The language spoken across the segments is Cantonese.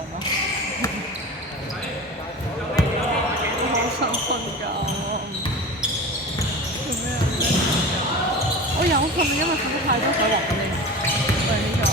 啊！我好想瞓覺啊！做咩啊？我有瞓，因為瞓得太多水滑你。喂，呢個。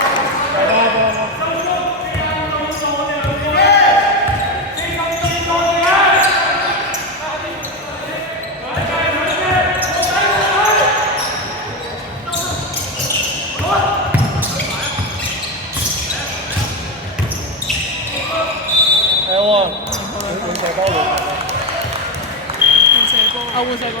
換射波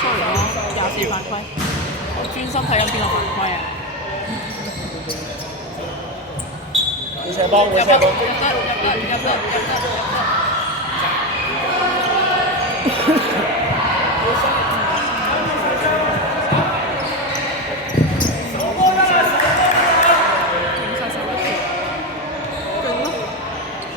，sorry， 廿次犯規，我專心睇緊邊個犯規啊！換射波，入得。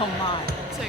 同埋射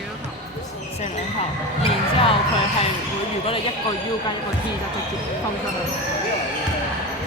兩球，然之後佢係會，如果你一個 U 加一個 T 就直接拋出去。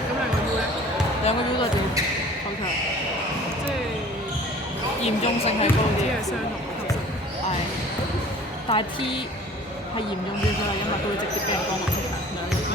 咁兩個 U 咧？兩個 U 就直接拋出去。即係嚴重性係高啲。T 係相同嘅球質。係，但係 T 係嚴重啲咗啦，因為佢會直接俾人光芒出場，兩個 T。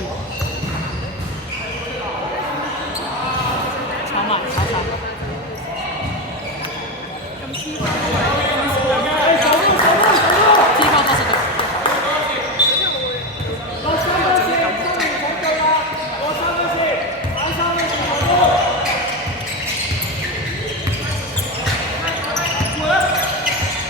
炒埋，炒。咁 T 包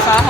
11號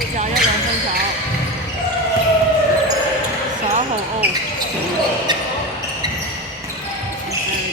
21兩分球，11號 O，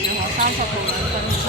然後30號兩分球，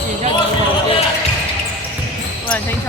然之後2號啲，冇人清楚。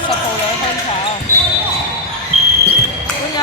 10號兩分球，歡迎。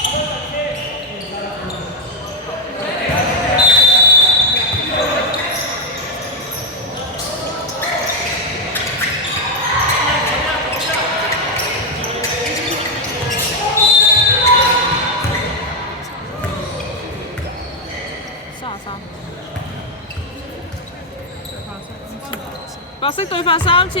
色對發3次。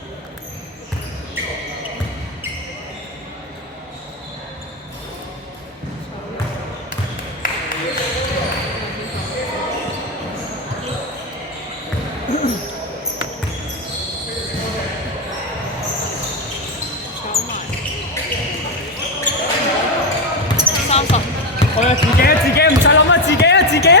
我有自己唔使諗啊，自己啊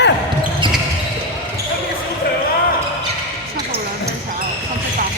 ！7號2分炒，分析8號。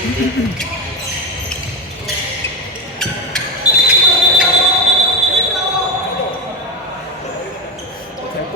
踢波。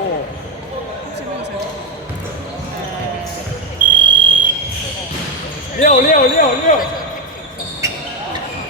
6。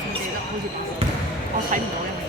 唔記得，好似我睇唔到因為。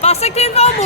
白色天花門。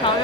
炒一。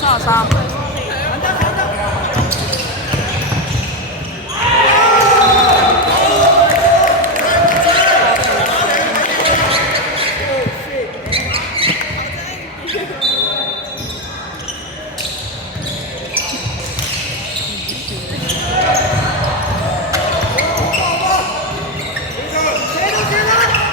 33。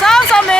30秒。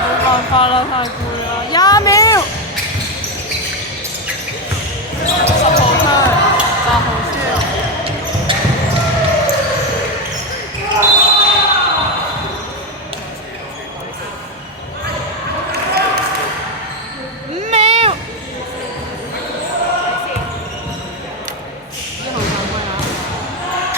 冇辦法啦，太攰啦，20秒。10號。